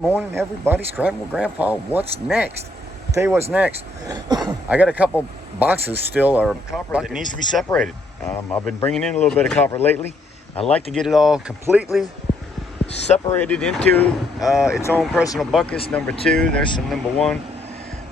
Morning, everybody. Scribing with Grandpa. What's next? Tell you what's next. I got a couple boxes still, or copper that needs to be separated. I've been bringing in a little bit of copper lately. I like to get it all completely separated into its own personal buckets. Number 2, there's some number 1,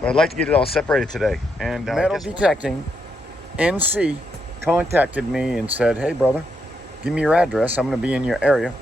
but I'd like to get it all separated today. And Metal Detecting NC contacted me and said, "Hey, brother, give me your address. I'm going to be in your area.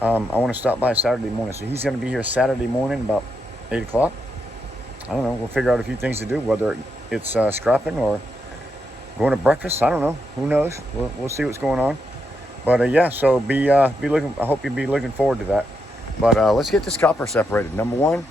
I want to stop by Saturday morning." So he's going to be here Saturday morning about 8 o'clock. I don't know. We'll figure out a few things to do, whether it's scrapping or going to breakfast. I don't know. Who knows? We'll see what's going on. But yeah, so be looking. I hope you'll be looking forward to that. But let's get this copper separated. Number 1,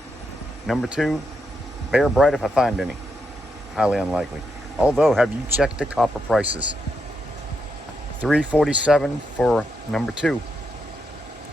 number 2, bare bright if I find any. Highly unlikely. Although, have you checked the copper prices? $3.47 for number 2.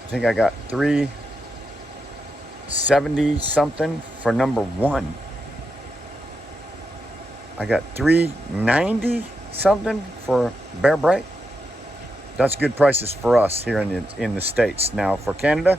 I think I got $3.70 something for number 1. I got $3.90 something for bare bright. That's good prices for us here in the States. Now for Canada,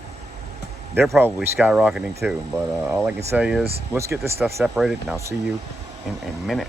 they're probably skyrocketing too. But all I can say is, let's get this stuff separated, and I'll see you in a minute.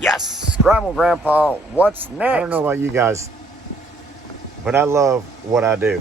Yes, Scramble Grandpa. What's next? I don't know about you guys, but I love what I do.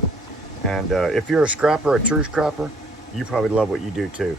And if you're a scrapper, a true scrapper, you probably love what you do too.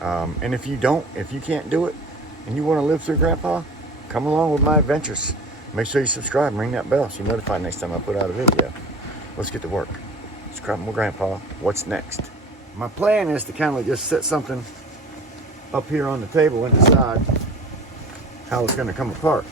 And if you can't do it, and you want to live through Grandpa, come along with my adventures. Make sure you subscribe and ring that bell so you're notified next time I put out a video. Let's get to work. Scrapping with Grandpa. What's next? My plan is to kind of just set something up here on the table and decide how it's going to come apart.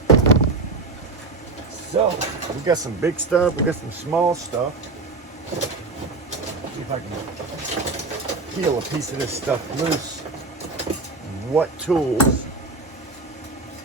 So, we got some big stuff, we got some small stuff. See if I can peel a piece of this stuff loose. What tools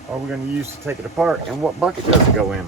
are we going to use to take it apart, and what bucket does it go in?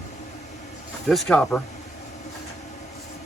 This copper,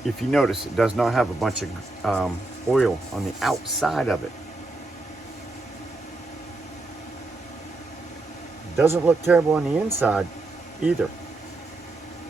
if you notice, it does not have a bunch of oil on the outside of it. It doesn't look terrible on the inside either.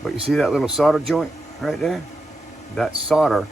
But you see that little solder joint right there? That solder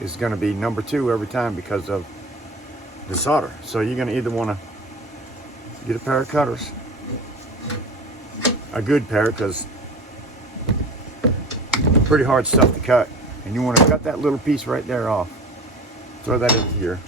is going to be number 2 every time because of the solder. So you're going to either want to get a pair of cutters, a good pair, because pretty hard stuff to cut, and you want to cut that little piece right there off. Throw that into your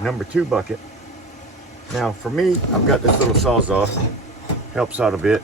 number 2 bucket. Now for me, I've got this little Sawzall, helps out a bit.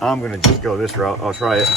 I'm going to just go this route. I'll try it.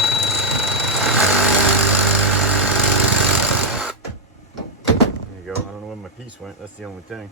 Piece went, that's the only thing.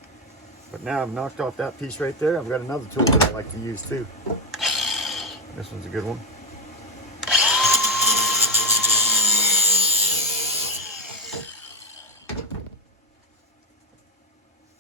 But now I've knocked off that piece right there. I've got another tool that I like to use too. This one's a good one.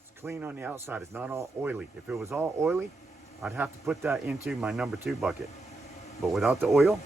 It's clean on the outside. It's not all oily. If it was all oily, I'd have to put that into my number 2 bucket. But without the oil,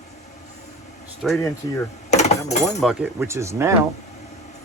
straight into your number 1 bucket, which is now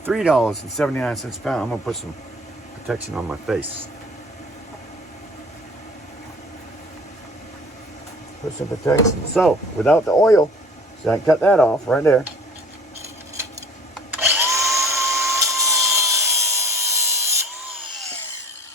$3.79 a pound. I'm gonna put some protection on my face. Put some protection. So, without the oil, so I can cut that off right there.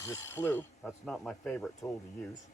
This flue, that's not my favorite tool to use.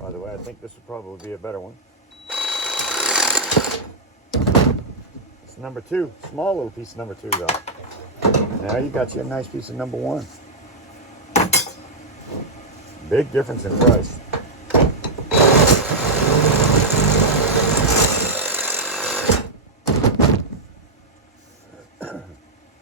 By the way, I think this would probably be a better one. It's number 2, small little piece of number 2 though. Now you got you a nice piece of number 1. Big difference in price.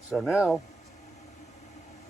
So now,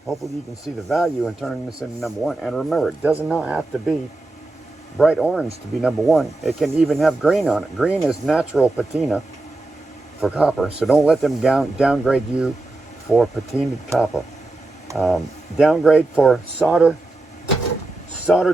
hopefully you can see the value in turning this into number 1. And remember, it does not have to be bright orange to be number 1. It can even have green on it. Green is natural patina for copper, so don't let them downgrade you for patinaed copper. Downgrade for solder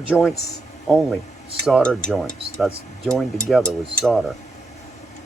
joints only. Solder joints. That's joined together with solder.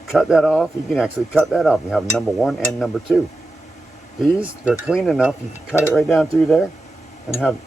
Cut that off. You can actually cut that off. You have number 1 and number 2. These, they're clean enough. You can cut it right down through there and have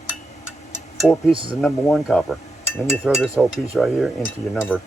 4 pieces of number 1 copper. And then you throw this whole piece right here into your number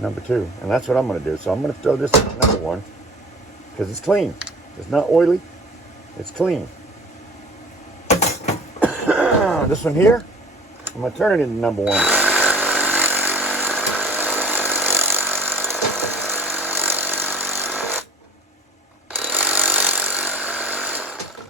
2. And that's what I'm going to do. So I'm going to throw this into number 1 because it's clean. It's not oily. It's clean. This one here, I'm going to turn it into number 1.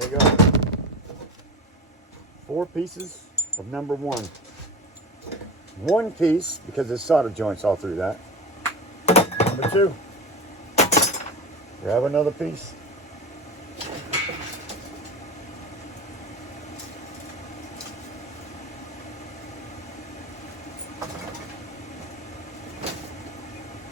There you go. 4 pieces of number 1. 1 piece, because there's solder joints all through that. Number 2. Grab another piece.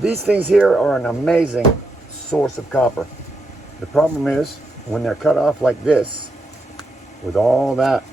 These things here are an amazing source of copper. The problem is, when they're cut off like this, with all that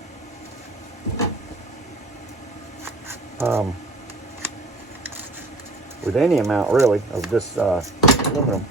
with any amount really of this aluminum,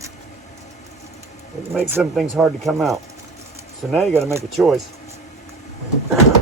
it makes some things hard to come out. So now you got to make a choice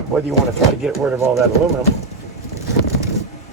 whether you want to try to get rid of all that aluminum,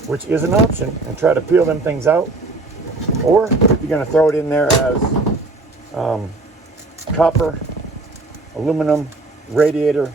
which is an option, and try to peel them things out, or if you're going to throw it in there as copper aluminum radiator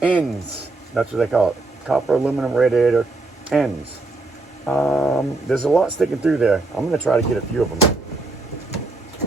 ends. That's what they call it. Copper aluminum radiator ends. There's a lot sticking through there. I'm going to try to get a few of them,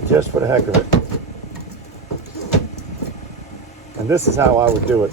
just for the heck of it. And this is how I would do it.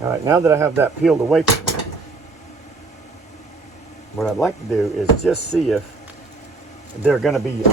All right, now that I have that peeled away from me, what I'd like to do is just see if they're going to be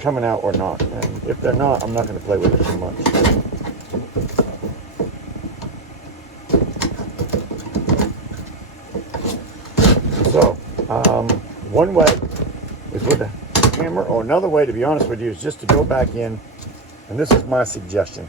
coming out or not. And if they're not, I'm not going to play with it too much. So, one way is with the hammer, or another way, to be honest with you, is just to go back in, and this is my suggestion,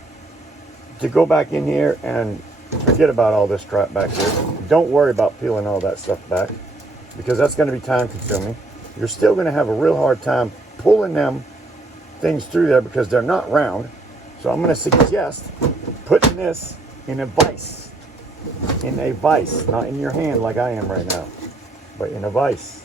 to go back in here and forget about all this crap back here. Don't worry about peeling all that stuff back, because that's going to be time consuming. You're still going to have a real hard time pulling them things through there because they're not round. So I'm going to suggest putting this in a vise. In a vise, not in your hand like I am right now, but in a vise.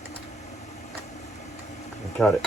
And cut it.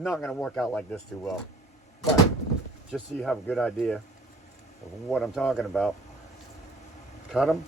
Not going to work out like this too well, but just so you have a good idea of what I'm talking about, cut them,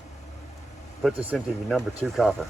put this into your number 2 copper.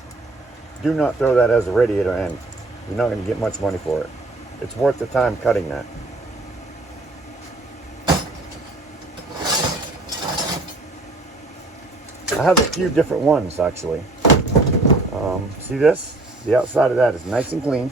Do not throw that as a radiator end. You're not going to get much money for it. It's worth the time cutting that. I have a few different ones actually. See this? The outside of that is nice and clean.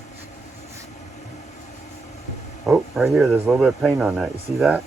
Oh, right here, there's a little bit of paint on that. You see that?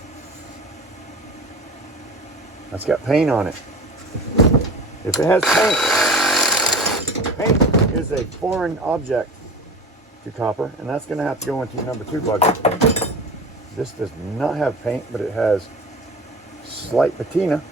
That's got paint on it. If it has paint, paint is a foreign object to copper, and that's going to have to go into your number 2 bucket. This does not have paint, but it has slight patina.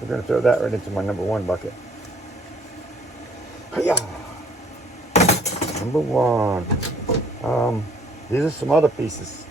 We're going to throw that right into my number 1 bucket. Hiya! Number 1. These are some other pieces.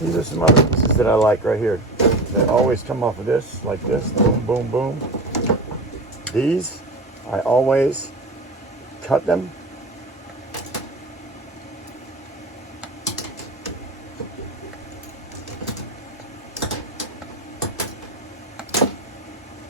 These are some other pieces that I like right here. They always come off of this, like this. Boom, boom, boom. These, I always cut them.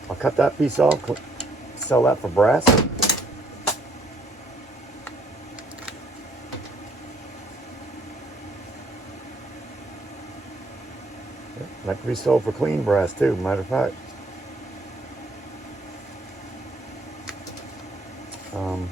I'll cut that piece off, sell that for brass. That could be sold for clean brass too, matter of fact. You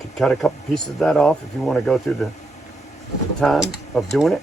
could cut a couple pieces of that off if you want to go through the time of doing it.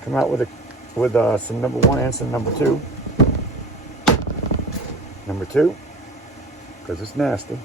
Come out with some number 1 and some number 2. Number 2, because it's nasty.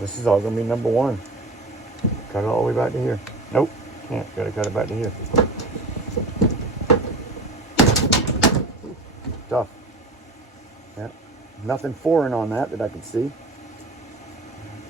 This is all going to be number 1. Cut it all the way back to here. Nope, can't. Got to cut it back to here. Tough. Yeah. Nothing foreign on that I can see.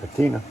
Patina.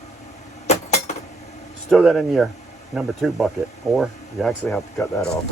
Throw that in your number 2 bucket, or you actually have to cut that off.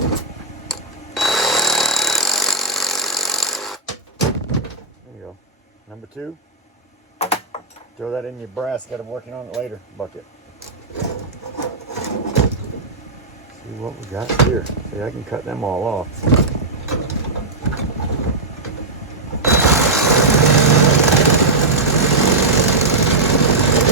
Number 2. Throw that in your brass. Got them working on it later bucket. See what we got here. See, I can cut them all off.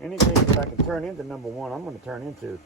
Anything that I can turn into number 1, I'm going to turn into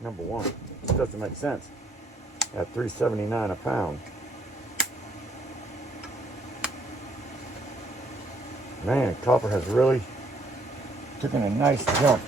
number 1. It doesn't make sense at $3.79 a pound. Man, copper has really taken a nice jump.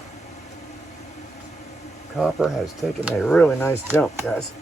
Copper has taken a really nice jump, guys.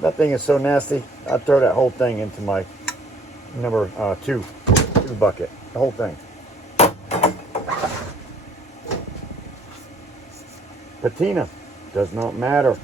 That thing is so nasty, I'd throw that whole thing into my number 2 bucket. The whole thing. Patina does not matter.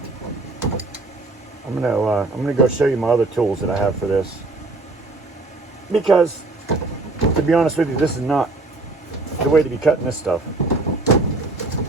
I'm gonna go show you my other tools that I have for this, because to be honest with you, this is not the way to be cutting this stuff.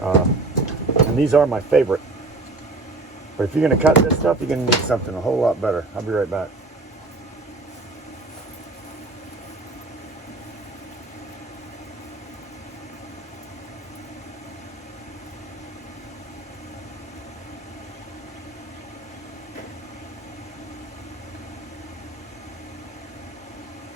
And these are my favorite. But if you're going to cut this stuff, you're going to need something a whole lot better. I'll be right back.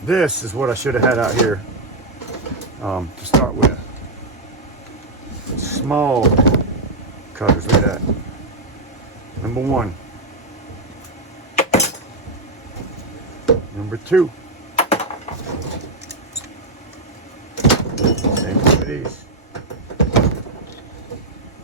This is what I should have had out here to start with. Small cutters, look at that. Number 1. Number 2. Same with these.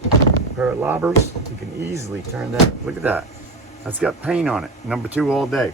A pair of lobbers, you can easily turn that. Look at that. That's got paint on it. Number 2 all day.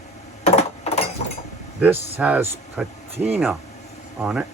This has patina on it.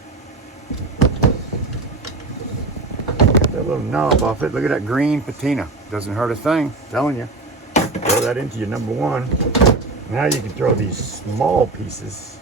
Get that little knob off it. Look at that green patina. Doesn't hurt a thing, I'm telling you. Throw that into your number 1. Now you can throw these small pieces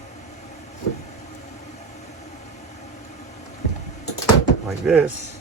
like this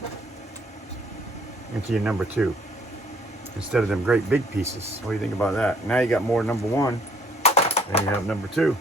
into your number 2 instead of them great big pieces. What do you think about that? Now you got more number 1 than you have number 2.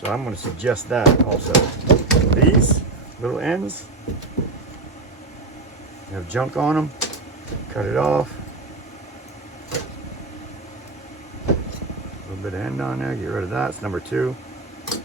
So I'm going to suggest that also. These little ends have junk on them. Cut it off. A little bit of end on there. Get rid of that. It's number 2.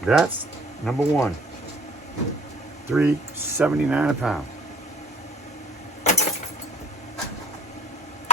That's number 1. $3.79 a pound.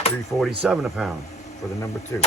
$3.47 a pound for the number 2.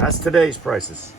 That's today's prices.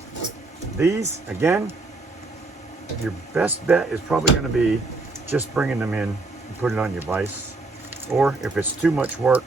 These, again, your best bet is probably going to be just bringing them in and put it on your vise. Or if it's too much work,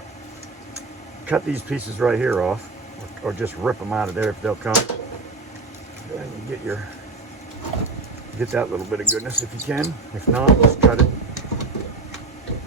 cut these pieces right here off, or just rip them out of there if they'll come. Then you get that little bit of goodness if you can. If not, just cut it.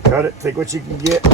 Cut it, take what you can get. I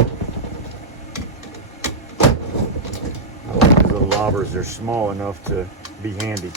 like these little lobbers, they're small enough to be handy.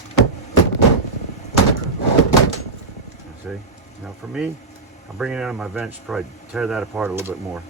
See? Now for me, I'm bringing it on my bench, probably tear that apart a little bit more,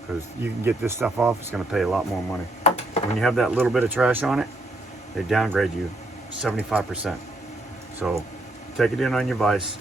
because you can get this stuff off, it's going to pay a lot more money. When you have that little bit of trash on it, they downgrade you 75%. So take it in on your vise,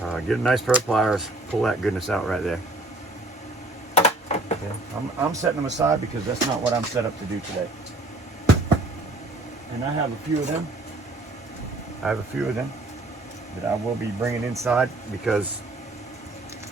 get a nice pair of pliers, pull that goodness out right there. Okay. I'm setting them aside because that's not what I'm set up to do today. And I have a few of them. That I will be bringing inside, because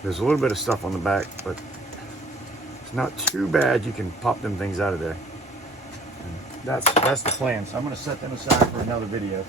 there's a little bit of stuff on the back, but it's not too bad. You can pop them things out of there. And that's the plan. So I'm going to set them aside for another video.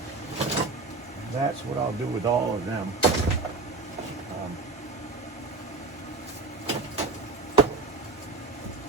that's what I'll do with all of them.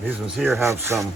These ones here have some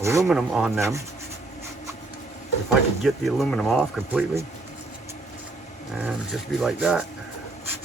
aluminum on them. If I could get the aluminum off completely and just be like that.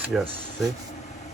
Yes, see?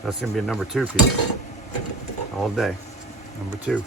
That's gonna be a number 2 piece all day. Number 2.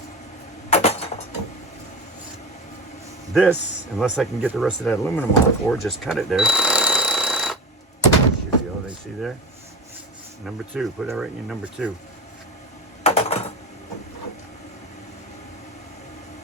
This, unless I can get the rest of that aluminum off or just cut it there. Shoot, they see there? Number 2, put that right in number 2.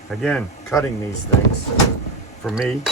Again, cutting these things for me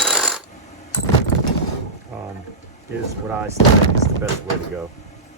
is what I think is the best way to go.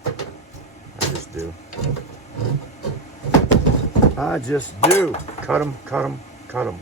I just do. I just do. Cut them, cut them, cut them.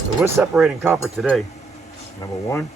So we're separating copper today. Number 1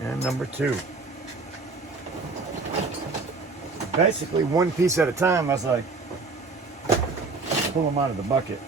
and number 2. Basically 1 piece at a time as I pull them out of the bucket.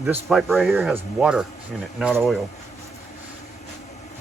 This pipe right here has water in it, not oil.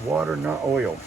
Water, not oil.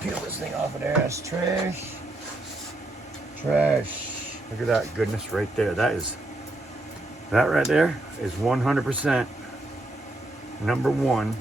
Peel this thing off of there. That's trash. Trash. Look at that goodness right there. That right there is 100% number 1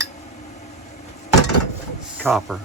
copper.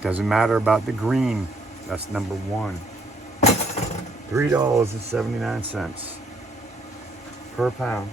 Doesn't matter about the green. That's number 1. $3.79 per pound.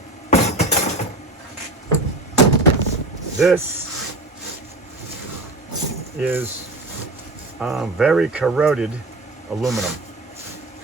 This is very corroded aluminum.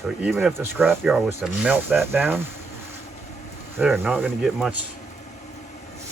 So even if the scrapyard was to melt that down, they're not going to get much.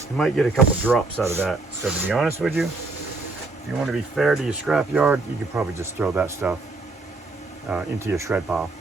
You might get a couple drops out of that. So to be honest with you, if you want to be fair to your scrapyard, you could probably just throw that stuff into your shred pile.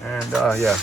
And yeah,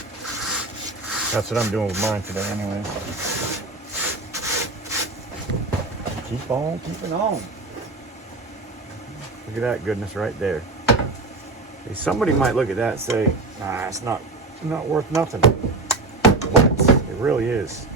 that's what I'm doing with mine today anyway. Keep on keeping on. Look at that goodness right there. Okay, somebody might look at that and say, nah, it's not worth nothing. But it really is.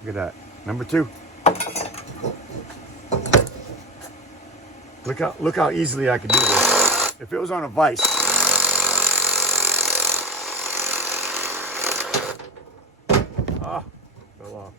Look at that. Number 2. Look how easily I could do this. If it was on a vise. Ah, fell off.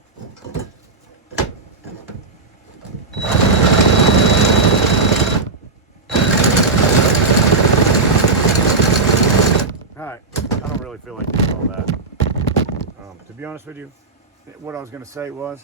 Alright, I don't really feel like doing all that. To be honest with you, what I was going to say was,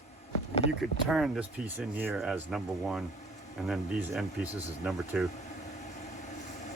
you could turn this piece in here as number 1. And then these end pieces is number 2.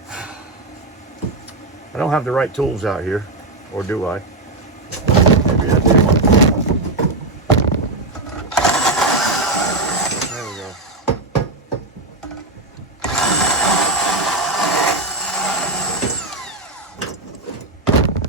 I don't have the right tools out here, or do I? Maybe I do. There we go.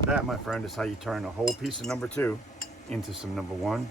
That, my friend, is how you turn a whole piece of number 2 into some number 1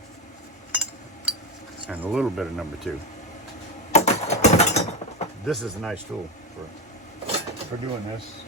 and a little bit of number 2. This is a nice tool for doing this.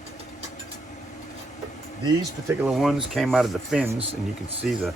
These particular ones came out of the fins, and you can see the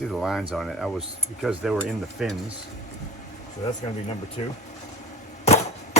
lines on it. That was because they were in the fins. So that's going to be number 2.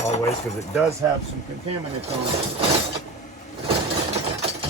Always, because it does have some contaminants on it.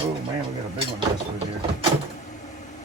Oh man, we got a big one this wood here.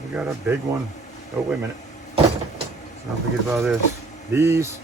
We got a big one. Oh, wait a minute. Let's not forget about this. These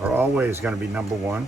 are always going to be number 1.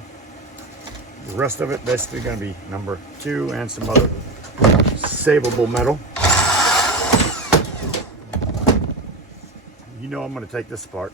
The rest of it basically going to be number 2 and some other savable metal. You know I'm going to take this apart.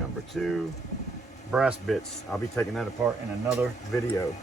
Number two, brass bits. I'll be taking that apart in another video.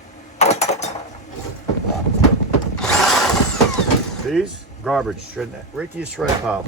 These, garbage, shred that right to your shred pile.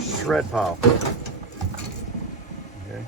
Shred pile. Okay.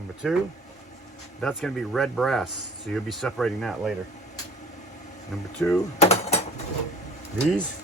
Number 2, that's going to be red brass, so you'll be separating that later. Number 2, these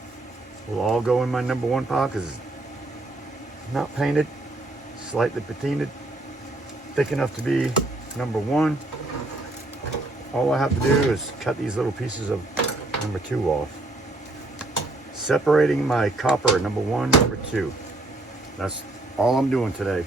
will all go in my number 1 pile because it's not painted, slightly patinaed, thick enough to be number 1. All I have to do is cut these little pieces of number 2 off. Separating my copper, number 1, number 2. That's all I'm doing today.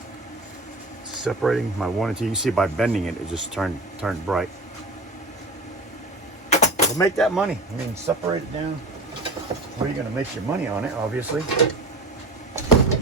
Separating my 1 and 2. You see by bending it, it just turned bright. We'll make that money. I mean, separate it down where you're gonna make your money on it, obviously.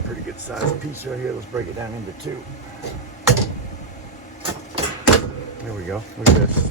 Pretty good sized piece right here. Let's break it down into 2. There we go. Look at this.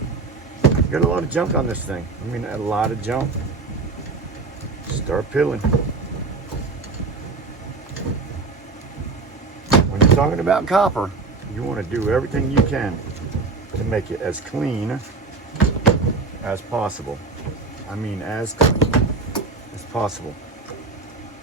Got a lot of junk on this thing. I mean, a lot of junk. Start peeling. When you're talking about copper, you want to do everything you can to make it as clean as possible. I mean, as clean as possible.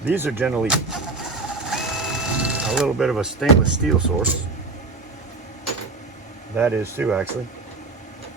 These are generally a little bit of a stainless steel source. That is too, actually.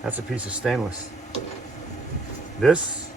That's a piece of stainless. This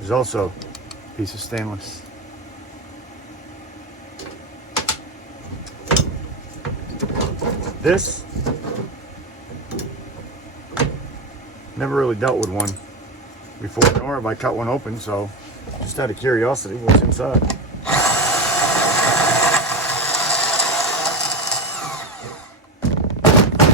is also a piece of stainless. This, never really dealt with one before, nor have I cut one open, so just out of curiosity, what's inside?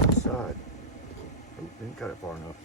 Inside. Oh, didn't cut it far enough.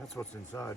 That's what's inside.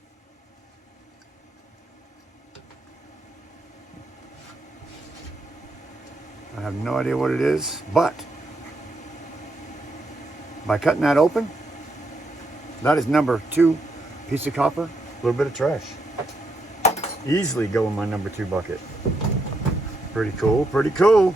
I have no idea what it is, but by cutting that open, that is number 2 piece of copper, a little bit of trash. Easily go in my number 2 bucket. Pretty cool, pretty cool.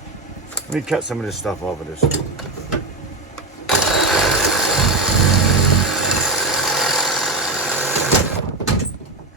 Let me cut some of this stuff off of this.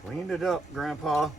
Cleaned it up, Grandpa.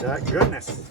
That goodness.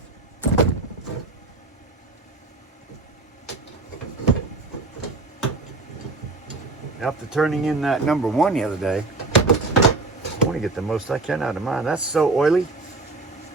After turning in that number 1 the other day, I want to get the most I can out of mine. That's so oily.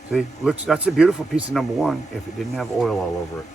See, looks, that's a beautiful piece of number 1 if it didn't have oil all over it.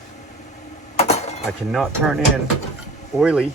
I cannot turn in oily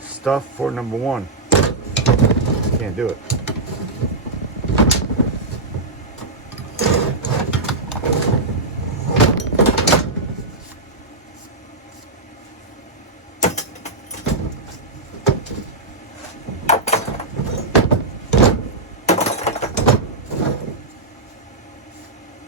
stuff for number 1. Can't do it.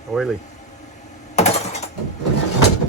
Oily.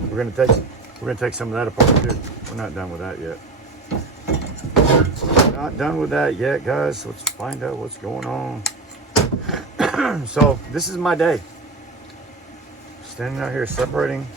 We're gonna take some of that apart too. We're not done with that yet. Not done with that yet, guys. Let's find out what's going on. So this is my day. Standing out here separating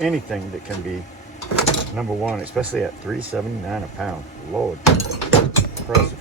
anything that can be number 1, especially at $3.79 a pound. Lord, impressive.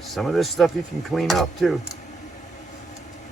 Some of this stuff you can clean up too.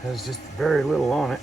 Has just very little on it.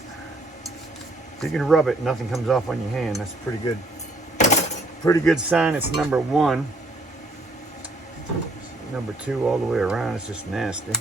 If you can rub it, nothing comes off on your hand. That's pretty good. Pretty good sign. It's number 1. Number 2 all the way around. It's just nasty.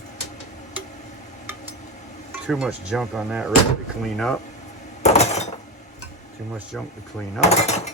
Too much junk on that ready to clean up. Too much junk to clean up.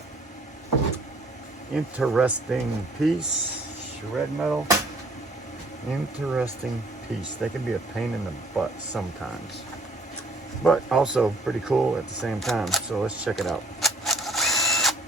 Interesting piece. Shred metal. Interesting piece. They can be a pain in the butt sometimes, but also pretty cool at the same time. So let's check it out.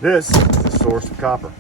This is a source of copper.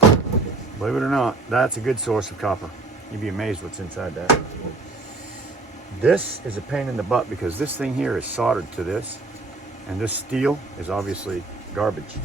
Believe it or not, that's a good source of copper. You'd be amazed what's inside that. This is a pain in the butt because this thing here is soldered to this. And this steel is obviously garbage.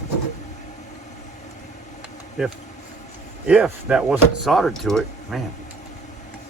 If that wasn't soldered to it, man,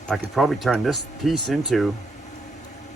I could probably turn this piece into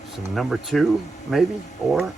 some number 2, maybe, or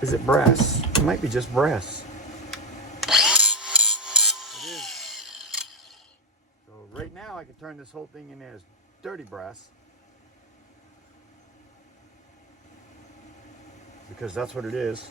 is it brass? It might be just brass. It is. So right now I could turn this whole thing into as dirty brass, because that's what it is.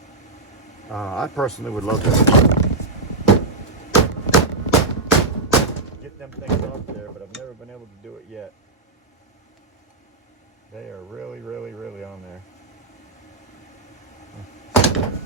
I personally would love to get them things out there, but I've never been able to do it yet. They are really, really, really on there.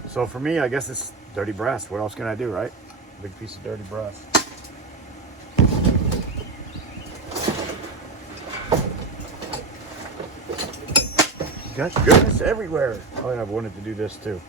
So for me, I guess it's dirty brass. What else can I do, right? Big piece of dirty brass. Got goodness everywhere. Oh, and I've wanted to do this too.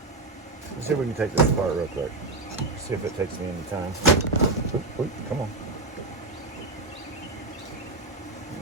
Let's see if we can take this apart real quick. See if it takes me any time. Oop, come on.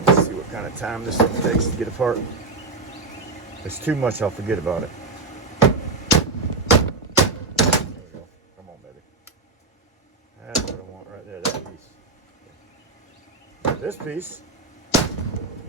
Let's see what kind of time this thing takes to get apart. If it's too much, I'll forget about it. There we go. Come on, baby. That's what I want right there, that piece. This piece,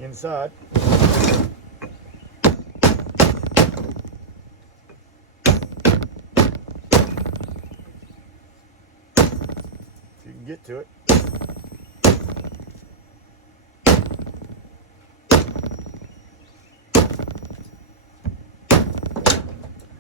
inside, get to it.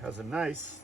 Has a nice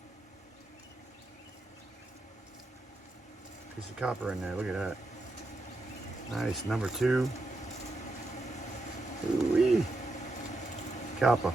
piece of copper in there. Look at that. Nice number 2. Ooh-wee. Copper.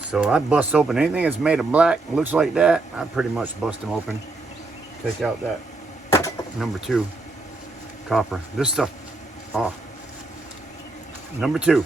So I bust open anything that's made of black and looks like that. I pretty much bust them open. Take out that number 2 copper. This stuff, number 2.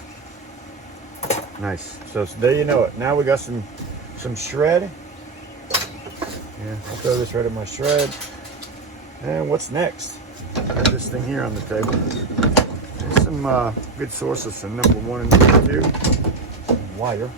Nice. So there you know it. Now we got some shred. Yeah, I'll throw this right in my shred. And what's next? Got this thing here on the table. There's some good sources, some number 1 and number 2. Wire.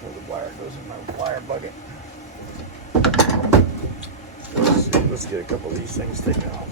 So the wire goes in my wire bucket. Let's get a couple of these things taken off.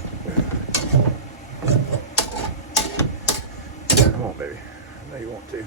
Come on, baby. I know you want to.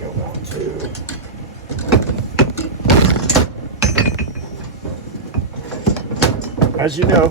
You want to. As you know,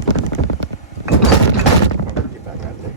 get back out there.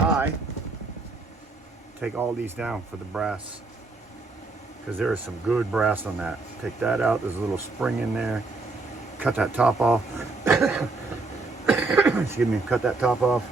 I take all these down for the brass, because there is some good brass on that. Take that out. There's a little spring in there. Cut that top off. Excuse me. Cut that top off.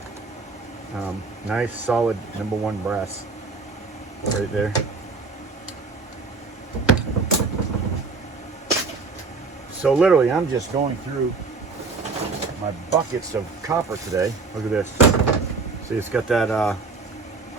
Nice, solid number 1 brass right there. So literally, I'm just going through my buckets of copper today. Look at this. See, it's got that.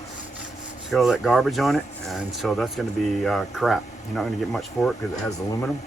It's got all that garbage on it, and so that's going to be crap. You're not going to get much for it because it has aluminum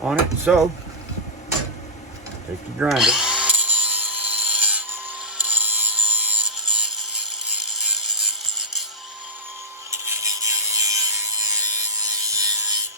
on it. So take your grinder.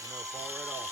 And it'll fall right off.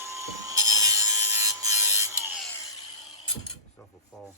Stuff will fall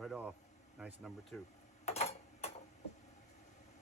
right off. Nice number 2.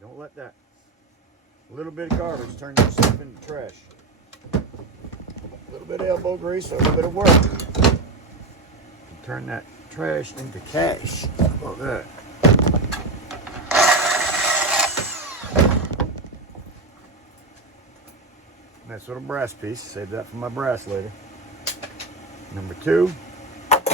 Don't let that little bit of garbage turn yourself into trash. A little bit of elbow grease, a little bit of work. Turn that trash into cash. How about that? Nice little brass piece. Save that for my brass later. Number 2.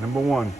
Number 1.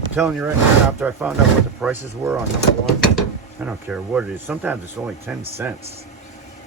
I'm telling you right now, after I found out what the prices were on number 1, I don't care what it is. Sometimes it's only 10 cents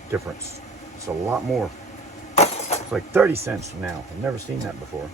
difference. It's a lot more. It's like 30 cents now. I've never seen that before.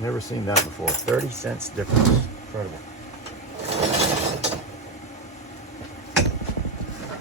Never seen that before. 30 cents difference. Incredible.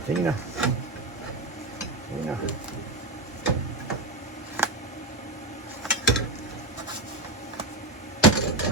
Tina.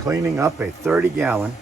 Cleaning up a 30-gallon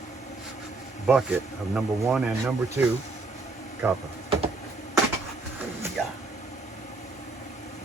bucket of number 1 and number 2 copper. Yeah.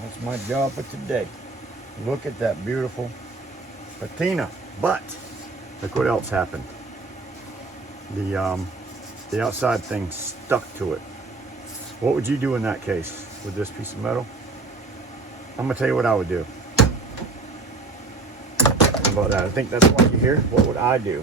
That's my job for today. Look at that beautiful patina. But look what else happened. The outside thing stuck to it. What would you do in that case with this piece of metal? I'm gonna tell you what I would do. How about that? I think that's why you're here. What would I do?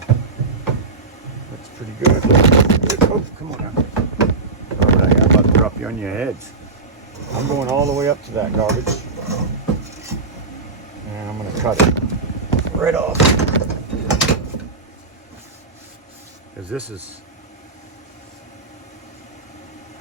That's pretty good. Oh, come on now. All right, I'm about to drop you on your heads. I'm going all the way up to that garbage. And I'm gonna cut it right off. Because this is,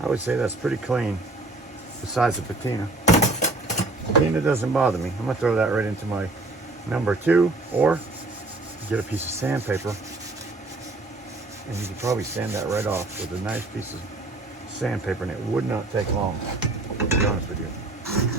I would say that's pretty clean, besides the patina. Patina doesn't bother me. I'm gonna throw that right into my number 2, or get a piece of sandpaper, and you could probably sand that right off with a nice piece of sandpaper, and it would not take long, to be honest with you.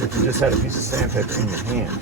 If you just had a piece of sandpaper in your hand.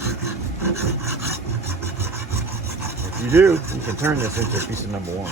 If you do, you can turn this into a piece of number 1.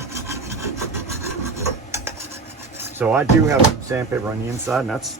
So I do have sandpaper on the inside, and that's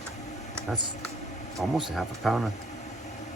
almost a half a pound of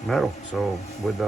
metal. So with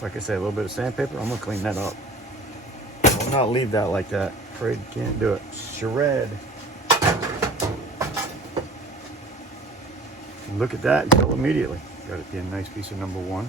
like I say, a little bit of sandpaper, I'm gonna clean that up. I'll not leave that like that. Afraid you can't do it. Shred. Look at that, you go immediately. Got it be a nice piece of number 1.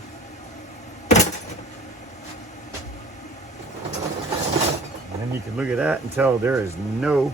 And then you can look at that and tell there is no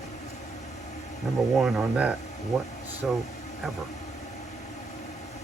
number 1 on that whatsoever.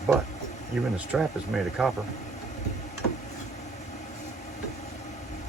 But even the strap is made of copper.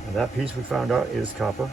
And that piece we found out is copper.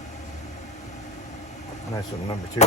Nice little number 2. I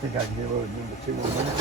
think I can get a little number 2 on there.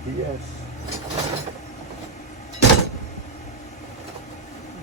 UPS.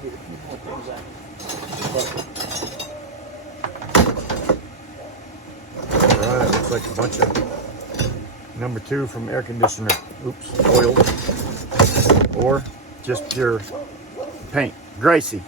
Get a few more things out. Alright, looks like a bunch of number 2 from air conditioner. Oops, oil. Or just pure paint. Gracie.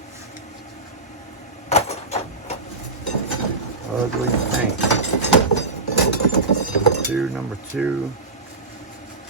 Ugly paint. Number two.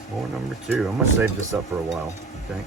More number 2. I'm gonna save this up for a while, okay?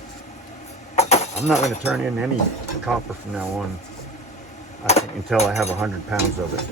I'm not gonna turn in any copper from now on, I think, until I have 100 pounds of it.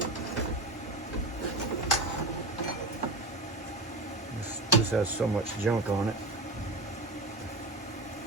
This has so much junk on it.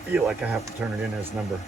I feel like I have to turn it in as number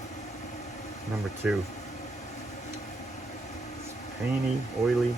2. It's painty, oily.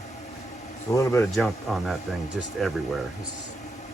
There's a little bit of junk on that thing, just everywhere.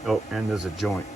Oh, and there's a joint.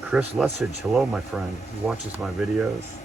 Chris Lessage, hello my friend. He watches my videos.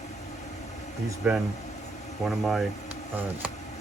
He's been one of my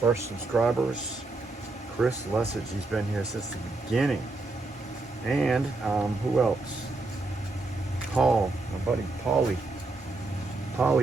first subscribers. Chris Lessage, he's been here since the beginning. And who else? Paul, my buddy Polly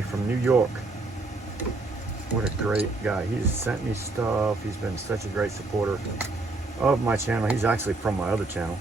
from New York. What a great guy. He's sent me stuff. He's been such a great supporter of my channel. He's actually from my other channel.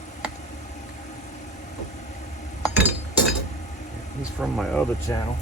He's from my other channel,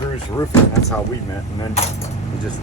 Drew's Roofing. That's how we met. And then we just,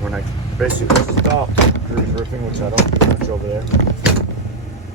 when I basically stopped Drew's Roofing, which I don't do much over there,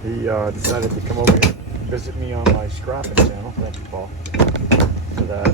he decided to come over here and visit me on my scrapping channel. Thank you, Paul, for that.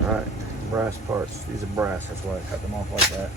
All right, brass parts. These are brass. That's why I cut them off like that.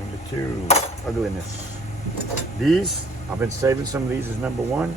Number 2, ugliness. These, I've been saving some of these as number 1.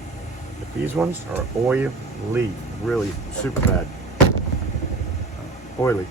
But these ones are oily, really super bad. Oily.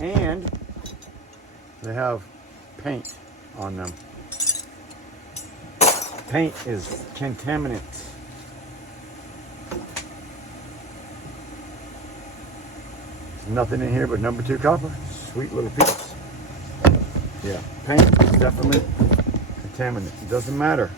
And they have paint on them. Paint is contaminant. Nothing in here but number 2 copper. Sweet little piece. Yeah, paint is definitely contaminant. It doesn't matter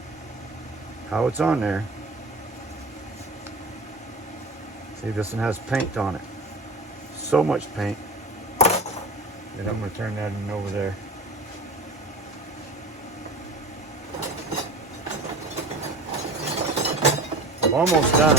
how it's on there. See, this one has paint on it. So much paint. And I'm going to turn that in over there. I'm almost done.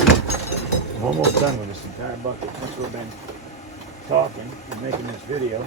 I'm almost done with this entire bucket since we've been talking and making this video.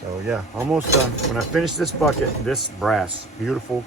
So yeah, almost done. When I finish this bucket, this brass, beautiful,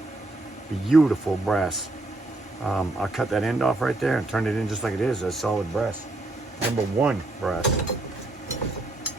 beautiful brass. I'll cut that end off right there and turn it in just like it is, as solid brass. Number 1 brass.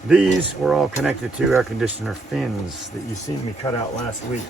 These were all connected to air conditioner fins that you seen me cut out last week.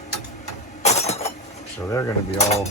So they're going to be all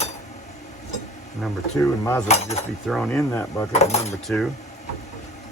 number 2, and might as well just be thrown in that bucket of number 2.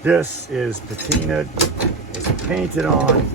This is patinaed, it's painted on,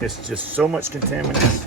it's just so much contaminants.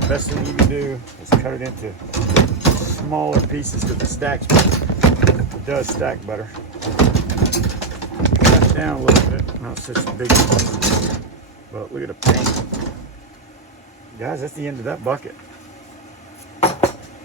The best thing you can do is cut it into smaller pieces because it stacks better. It does stack better. Cut it down a little bit, not such a big piece. But look at the paint. Guys, that's the end of that bucket.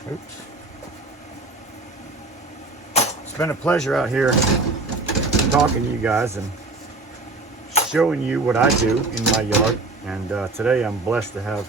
Oops. It's been a pleasure out here talking to you guys and showing you what I do in my yard. And today I'm blessed to have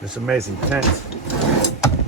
this amazing tent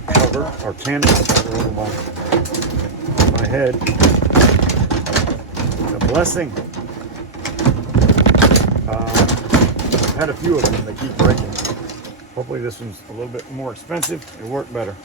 cover or canvas cover over my head. It's a blessing. I've had a few of them. They keep breaking. Hopefully this one's a little bit more expensive. It'll work better.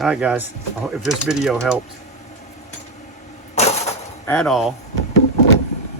All right, guys. If this video helped at all,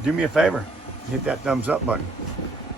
do me a favor. Hit that thumbs up button.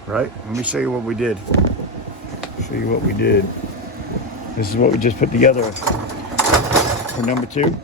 Right? Let me show you what we did. Show you what we did. This is what we just put together for number 2.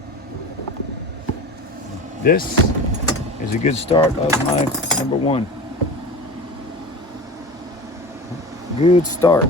This is a good start of my number 1. Good start.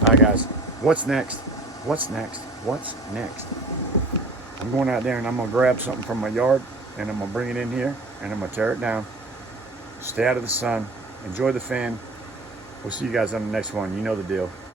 All right, guys. What's next? What's next? What's next? I'm going out there and I'm going to grab something from my yard and I'm going to bring it in here and I'm going to tear it down. Stay out of the sun. Enjoy the fan. We'll see you guys on the next one. You know the deal.